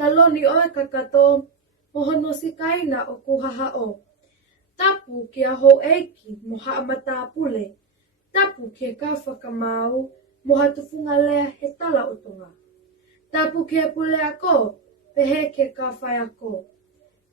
taloni o e kakato mohono si kaina o kuhaha o. Tapu kia ho eiki mo haamata pule. Tapu kia ka whakamau mo hatufunga lea he tala o tonga. Tapu kia pule ako, pehe kia ka whai ako.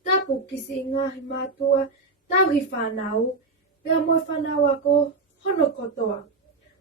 Tapu kisi ngahi mātua tauhi whanau, pea moe whanau ako hono kotoa.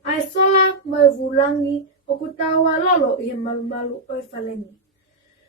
Ai sola moe vulangi o kutaua lolo i he malumalu o e whalengi.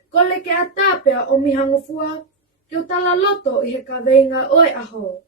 Kole ke atapea o mihangofua, ke o tala loto i he kaweinga o e aho.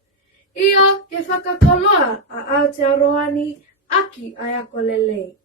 Iyo ke whakakoloa a Aotearoani aki ai ako lelei.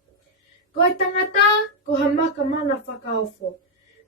Ko e tangata ko hamaka mana whakaofo.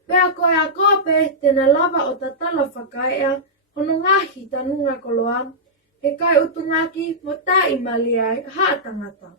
Pea ko e akope tena lava o tatala whakaea hono ngahi tanunga koloa, he kai utungaki mo tai maliai haa tangata.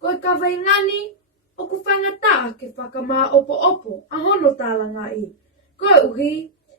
Ko e kawaingani o ku whangataa ke whakamaa opo-opo a hono tala ngai. Ko e uhi,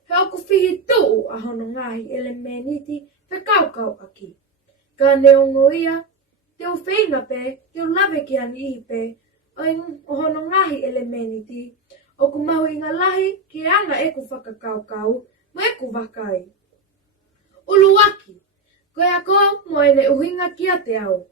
he o ku whihi tuu a hono ngahi ele meniti pe kaukau aki. Ka neongo ia, te o whainga pe, te o lawe ki ani i pe, o hono ngahi ele meniti, o ku mahu inga lahi ki anga e ku whakakaukau, mo e ku wakai. Uluwaki, koe ako mo ene uhinga kia te au.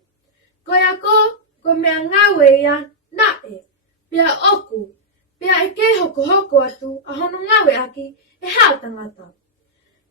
Koe ako, ko mea ngawe ia, nae, pia oku, pia e ke hoko atu, a hono ngawe aki, e hao tangata.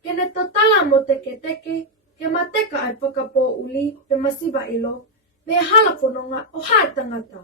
Kene to tala mo teke, ke mateka ai whakapo uli, pe masiva ilo, me halafononga o hao tangata.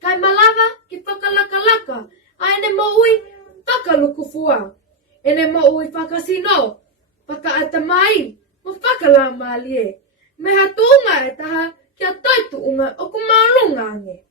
Kai malava ki whakalakalaka, a ene mo ui whakalukufua, ene mo ui whakasino, whakaatamai, mo whakalamalie, me hatunga e taha kia toituunga o kumaulunga ange.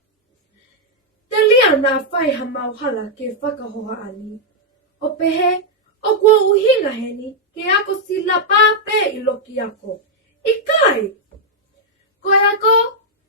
Te lia nā whai ha mauhala ke whakahoha ani. O pehe, o kua uhinga heni ke ako sila pāpe i loki ako. I kai! Koe ako,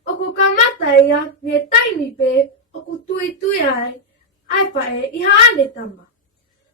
o ku kamata ia me taimi pe o ku tui ai pae i haane tama.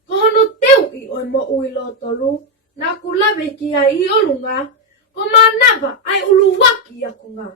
Ko hono teu i oi mo ui lo tolu, na ku lawe ki ai i olunga, ko manawa ai uluwaki ako ngā.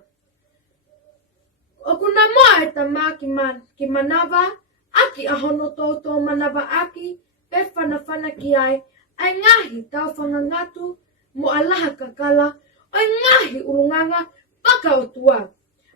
O kuna moa e tama ki manawa, aki a hono toto manawa aki, pe whanawhana ki ai ngahi tau whangangatu, mo alaha kakala, ai ngahi ulunganga, whakaotua,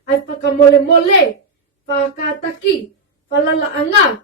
ai whakamole, whakataki, whalala anga,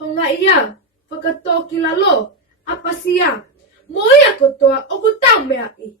honga ia, whakatoki lalo, apasia, mo ia kotoa o ku tau mea i.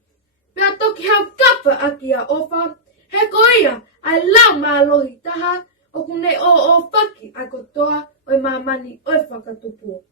Pea toki hau kapa aki a ofa, he ko ia, ai lau maalohi taha, o kune o whaki ai kotoa o mamani o whakatupu.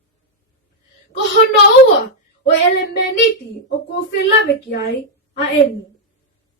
Ko hono ua o ele meniti o ko whilawe ki ai a eni.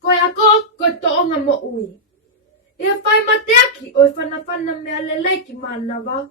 Koe ako koe toonga mo ui. Ia whai mateaki o whanawhana mea lelei ki manawa,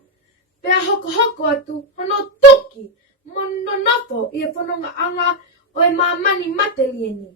pea hoko atu hono tuki, mono nopo ia whanonga anga o e mamani matelieni.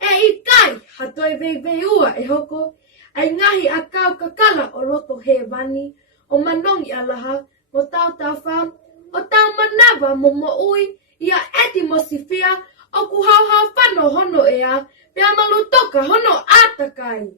E i kai hato e vei ua e hoko, ai ngahi a kau kakala o loto he wani, o manongi alaha, mo tau wha, o tau manawa mo ui, ia eti mo sifia, o ku hau whano hono ea, pea malutoka hono atakai.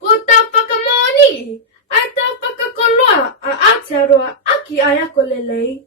Ko tau whakamoni, ai tau whakakoloa a Aotearoa aki ai ako lelei,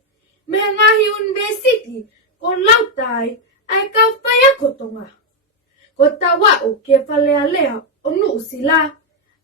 me ngahi university, ko lautai, ai kau whai ako tonga. Ko tau wau ke whalea o nuu sila.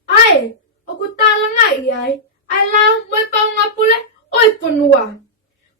Ai, o ku talanga ai la moi paunga pule oi ponua.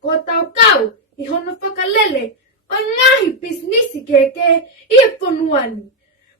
Ko tau kau i hono whakalele o ngahi bisnisi ke i e ponuani.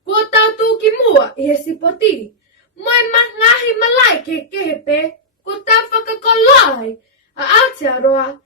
Ko tau tuki mua i he sipoti. Moi ngahi malai ke hepe, ko tau whakakolai a Aotearoa.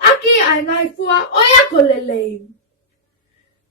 Aki ai ngahi fua o ako lelei.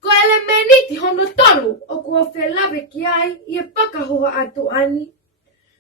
Ko ele meniti hono tolu o kua whelawe ki ai i e whakahoha atu ani.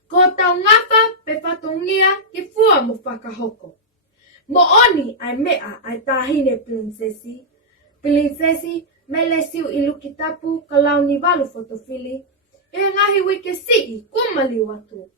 Ko tau ngawha pe whatongia i fua mo whakahoko. Mo oni ai mea ai tahine prinsesi. Prinsesi me le siu i luki tapu ka lau ni walu fotofili. E ngahi wike sii kumali watu.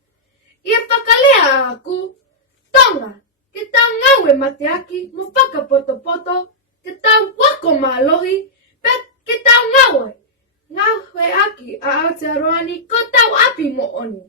I e whakalea aku. Tonga, ke tau ngawe mateaki mo whakapoto, ke tau wako maalohi. Ke tau ngawe aki a Aotearoani ko tau api mo oni.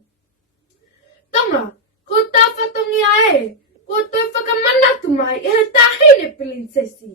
Tonga, ko tau whatongia ko toi whakamanatu mai e he tahine prinsesi.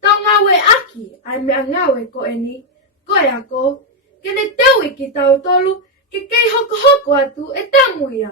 Tau ngawe aki ai mea ngawe ko eni, ko e ako, kene teu iki tau tolu ke kei hoko atu e tamuia.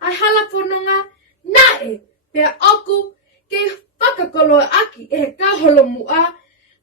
Ai hala whanonga nae pea oku kei whakakolo aki e he kauholo mua,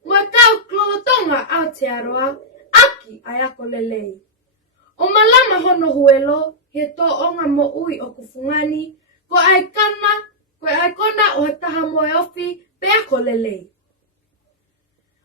mo e kau klolotonga Aotearoa, aki ai ako lelei. O malama hono huelo, he tō onga mo ui o kufungani, ko ai kona o he taha mo e ofi pe ako lelei.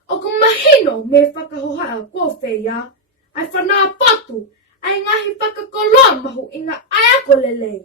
O ku mahino me whakahohaa kua whea, ai whanaa patu, ai ngahi whakakoloa mahu inga ai ako lelei.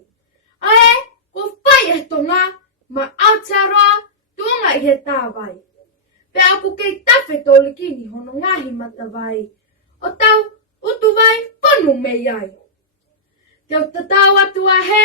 Ae, kua whai e tonga, ma Aotearoa, tuonga i he tāwai. Pe aku kei tawhe tōlikini hono ngahi matawai. O tau, utu vai, ponu me iai. Keu tatau atu a he,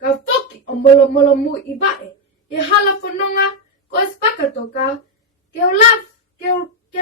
ka whoki o molo mu i vae, e hala whanonga, ko es whakatoka, ke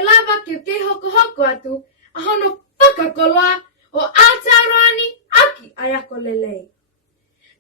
lava kei hoko atu, a hono whakakoloa o Aotearoani aki ai ako lelei.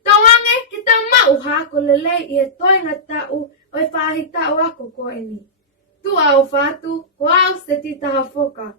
Tau ange ki tau mau ha ako lelei i e toinga tau o e whahi tau ako ko eni. Tu au whatu, ko au se titaha whoka.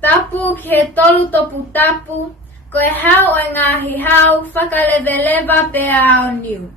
Tapu ki he tolu topu tapu, ko e hau o ngahi hau whakalewelewa pea ao niu.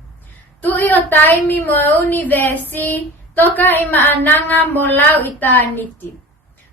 Tui o taimi mo e univesi, toka i maananga mo lau i tāniti.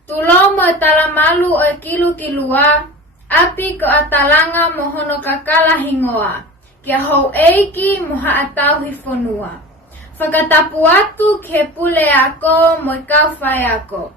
Tulo mo e talamalu o e kilua, api ko a talanga mo hono kakala hingoa, kia hou eiki mo haatau hifonua. Whakatapu atu ki he pule ako mo i kauwhai ako.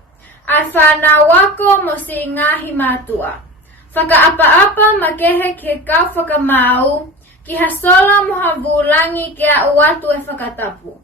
Ai whanau ako mo si ngahi matua. Whakaapa-apa makehe ki he kau whakamau, ki hasola mo havulangi ki a uatu e whakatapu.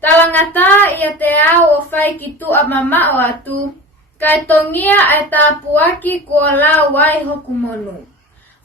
Talangata ia te au o whai ki tu a mamao atu, kai tongia ai tāpuaki kua lau wai hoku monu.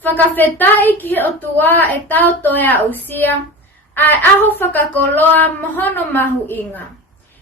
Whakawhetai ki he otua e tau toea usia, ai aho whakakoloa mohono mahu inga.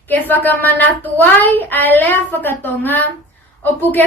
Ke whakamanatuai ai lea whakatonga, o puke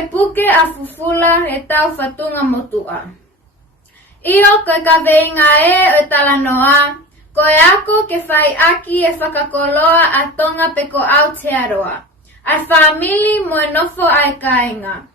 a fufula e tau whatunga motua. Io koe ka veinga e o talanoa, koe ako ke whai aki e whakakoloa a tonga peko Aotearoa. Ai whamili mo e nofo ai kainga.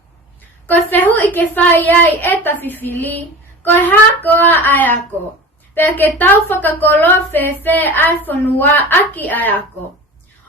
Koe whehu i ke whai ai e tawhiwhili, koe hakoa ai ako. Pea ke tau whakakoloa whewhe ai whanua aki ai ako.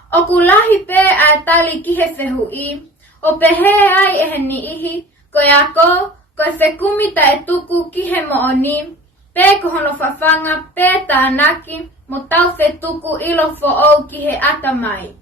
O kulahi pe ai tali ki he whehu i, o pehe ai e he ni ihi, koe ako, koe whekumi ta e tuku ki he mooni, pe kohono whawhanga pe tānaki mo tau whetuku ilo fo'ou ki he atamai.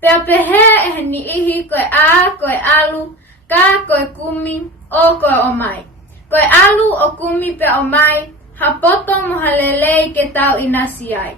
Pea pehe e he ni ihi koe a, koe alu, ka koe kumi, o koe o mai. Koe alu o kumi pe o mai, hapoto mo halelei ke tau inasi ai.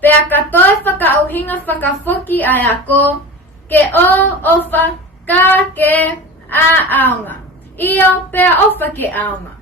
Pea katoe whakauhinga whakafoki ai ako, ke o, ofa, ka, ke, a, aonga. Io pea ofa ke aonga.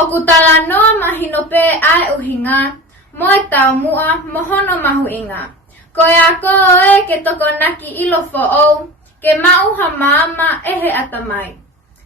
O kutala noa mahino pe ai uhinga, mo e tau mua mohono mahu inga. Koe ako e ke toko naki ilo fo'ou, ke mau ha maama e he atamai.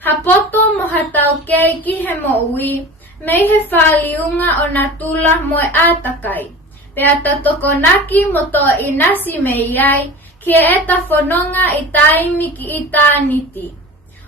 Hapoto mo hatau kei ki he mo ui, me he whaliunga o natula mo e atakai. Pea ta toko naki mo to inasi me iai, ki e ta whanonga i taimi ki i tāniti.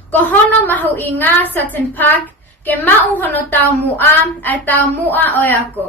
Ko hono mahu i ngā Sutton Park, ke mau hono tau mua ai tau mua o ako.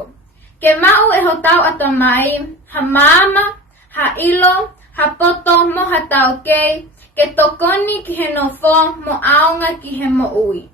Ke mau e ho tau atamai, ha maama, ha ilo, ha poto mo ha tau kei, ke tokoni ki he nofo mo aonga ki he mo ui.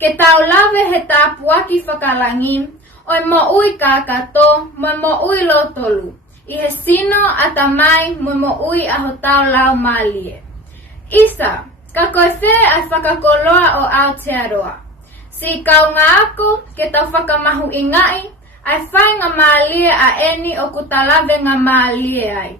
Ke tau lawe he tāpuaki whakalangi, oi mo ui kākato, mo ui lo tolu. I he sino atamai mo ui aho tau lau malie. Isa, ka koe whe ai whakakoloa o Aotearoa. Si kaunga ako ke tau whakamahu i ngai, ai whai ngā malie a eni o kutalawe ngā malie ai.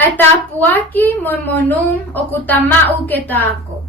Ai tāpuaki mo monung o kutamau ke tāko.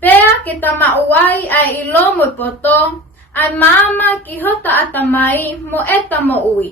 Pea ke tamau ai ai ilo mo poto, ai mama ki hota atamai mo eta mo ui.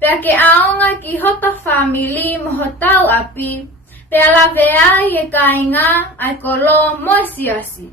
Pea ke aonga ki hota family mo hotau api, Pea la vea e kainga ai kolo moesiasi.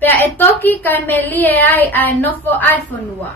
Pea e toki kai melie ai nofo ai fonua.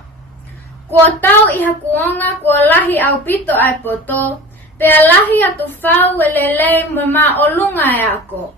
Kua tau iha kuonga kua lahi au pito ai poto. Pea lahi atu fau elele mo ma olunga e ako.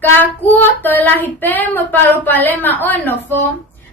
Ka kua toi lahi pe mo palopalema o nofo.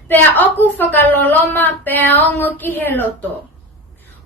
Pea oku whakaloloma pea ongo ki he loto.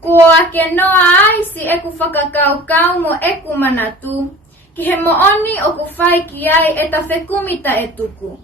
Kua ke noa ai si eku whakakau mo eku manatu. Ki he mooni oku whai ki ai e ta whekumita e tuku.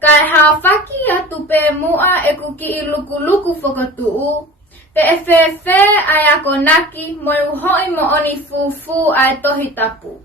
Kai hawhaki atu pe mua eku ki i luku whakatuu. Pe e whewhe ai ako naki mo uhoi mooni fufu ai tohi tapu.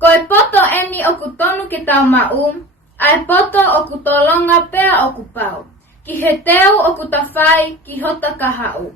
Koe poto eni oku tonu ki tau mau. Ai poto oku tolonga pea oku pau. Ki he teu oku tawhai ki hota kahau.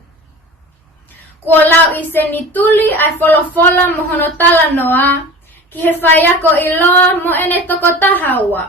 Kua lau i seni tuli ai folofola mohonotala noa. Ki he whaiako iloa mo ene toko tahaua.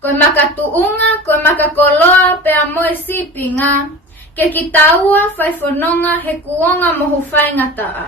Koe makatuunga, koe makakoloa pea moe sipinga. Ke ki taua whaifononga he kuonga mohu whaingataa.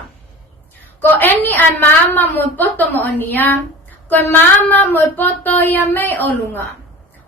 Ko eni ai maama moe poto mo onia. Koe maama moe poto ia mei olunga.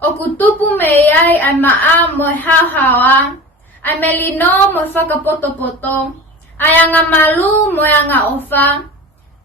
Oku tupu me iai ai maa moe hauhaua. Ai melino moe whakapoto-poto. Ai anga malu moe anga ofa.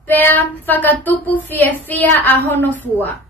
Pea whakatupu fia a hono fua.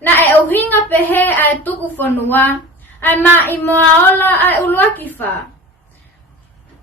Na e uhinga pehe ai tuku fonua. Ai ma i moa ola ai uluaki wha.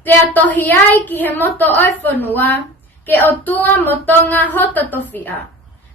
Pea tohi ai ki he moto oi fonua. Ke o tua motonga hota tofia.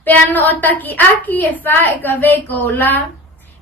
Pea no o taki aki e wha e ka vei koula.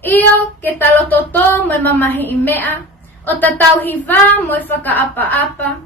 Iyo ke talototo moe mamahi i mea. O ta tauhi wha moe whaka apa.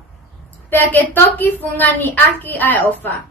Pea ke toki fungani aki ai ofa.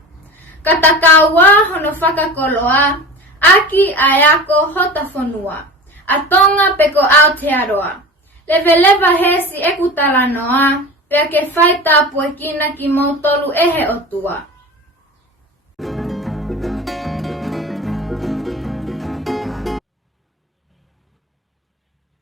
Katakaua hono whakakoloa. Aki ai ako hota fonua. Atonga peko Aotearoa. Leva hesi eku talanoa. Pea ke whai tapu e kina ki mautolu ehe o tua.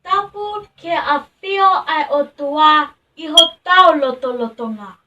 Tapu ke a whio ai o tua i ho tau lotonga.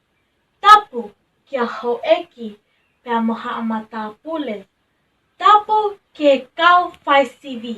Tapu ke a ho eki pea moha amata pule. Tapu ke kau whai sivi.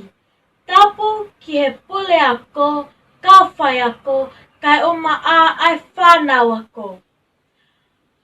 Tapu ki he pule ako, kau whai ako, kai o maa ai whanau ako.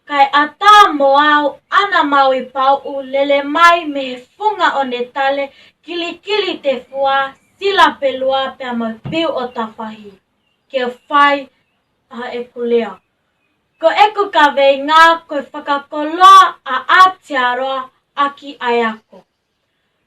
Kai ata moau ana maui pau u lele mai me he funga o ne tale kili te fua sila pelua pea mai piu o tawhahi. Ke whai a e kulea. Ko eku ka vei ngā koe whakakoloa a Aotearoa aki ai ako.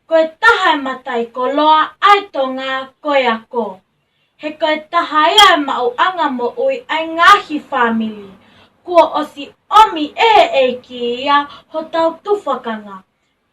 Koe taha e matai koloa ai tonga koe ako. He koe taha ia e mau anga mo ui ai ngahi family. Kua osi omi e ki ia ho tau tufakanga.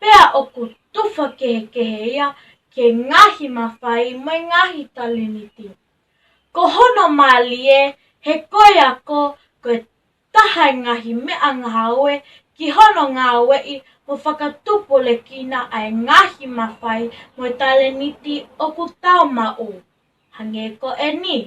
Pea oku tufa kehe ia ke ngahi mawhai mai ngahi taliniti. Ko hono malie he koe ako koe taha ngahi mea ngahaue ki hono ngā wei mo whakatupu le kina ai ngahi mawhai mo taliniti oku tau mau. Hange ko e ni,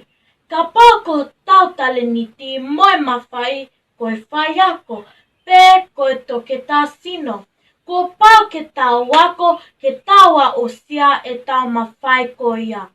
ka pau ko tau taliniti moe mawhai koe whai ako, pe koe to ke tā sino. Ko pau ke tau wako, ke taua usia e tau mawhai ko ia.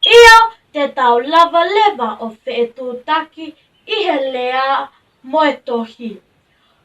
Ia te tau lava o wheetūtaki i he lea moe tohi.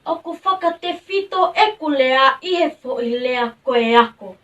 Oku whakate whito eku lea i he fo i lea koe ako.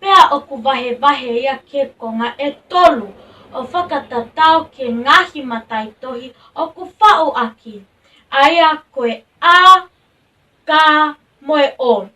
Pea oku wahe ia ke konga e tolu. O whakatatau ke ngahi matai tohi oku whao aki. Aia koe a, ka, moe o.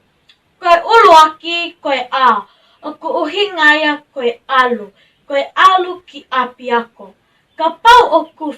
Koe ulu aki koe a. Oku uhinga ia koe alu. Koe alu ki api ako. Ka pau oku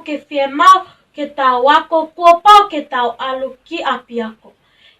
ke fie mau ke tau wako, kua pau ke tau alu ki api ako.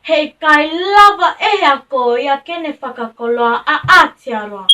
Hei kai lava ehe ako ia kene whakakoloa a Aotearoa.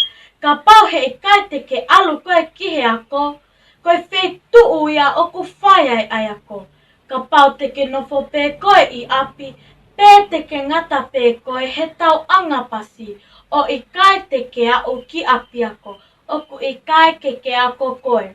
Ka pau hei kai te ke alu koe kihe ako, koe whei tuu ia oku whai ai ako. Ka pau te ke nofo pē koe i api, pē te ke ngata pē koe he tau anga pasi, o i kai te ke au ki api ako, oku i kai ke ako koe.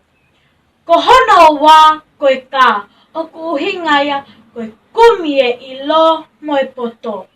Ko hono wā koe ka, oku uhinga ia koe kumie i lo moe poto.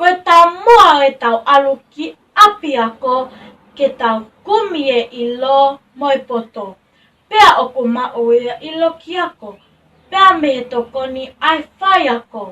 Koe tau mua e tau alu ki api ako ke tau kumi e ilo moi poto. Pea o ku ma'u e ilo ki ako. Pea me he tokoni ai whai ako.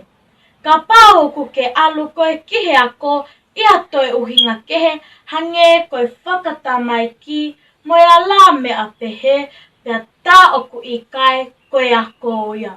Ka pau ku ke alu koe kihe ako ia toi uhinga kehe hange koe whakatamai ki moi a la me a pehe pea tā o ku i kai koe ako ia.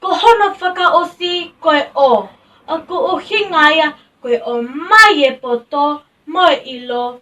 Ko hono whakaosi koe o. A ku uhinga ia koe o mai e poto moi ilo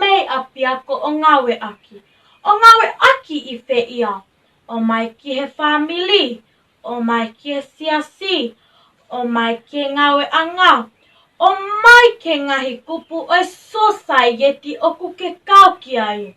mei api ako o ngawe aki. O ngawe aki i whe ia. O mai ki he family. O mai ki he siasi. O mai ke ngawe anga. O mai ke ngahi kupu o society o ku ke kau ki ai.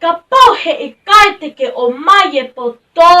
Ka pau he i kai teke o mai e poto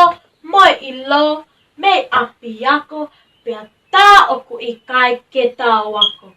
moi ilo mei api ako pea tā o ku i kai ke tau ako.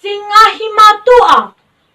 Si ngahi matua,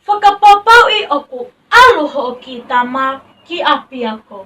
whakapapau i o ku alu ho ki tama ki api ako.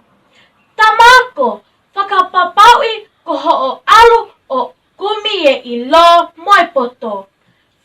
Tama ako, whakapapau i ko ho o alu o kumi e ilo moi poto.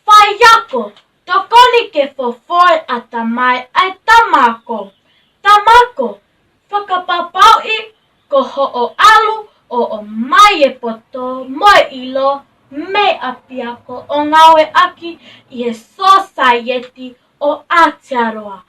Whai ako, tokoni ke fofoi a tamai ai tama ako. Tama ako, whakapapau i ko ho o alu o mai e poto moi ilo me api ako o ngawe aki i he society o Aotearoa.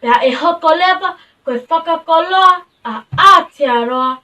Pea e hoko lewa koe whakakoloa a Aotearoa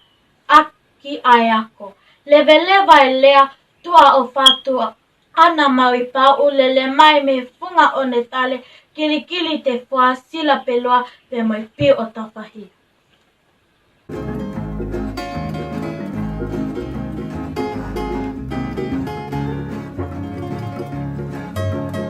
aki ai ako. Lewa e lea tua o whatua ana maui pau ulele mai me funga o ne tale kilikili te whua sila peloa pe mai pi o tawhahia.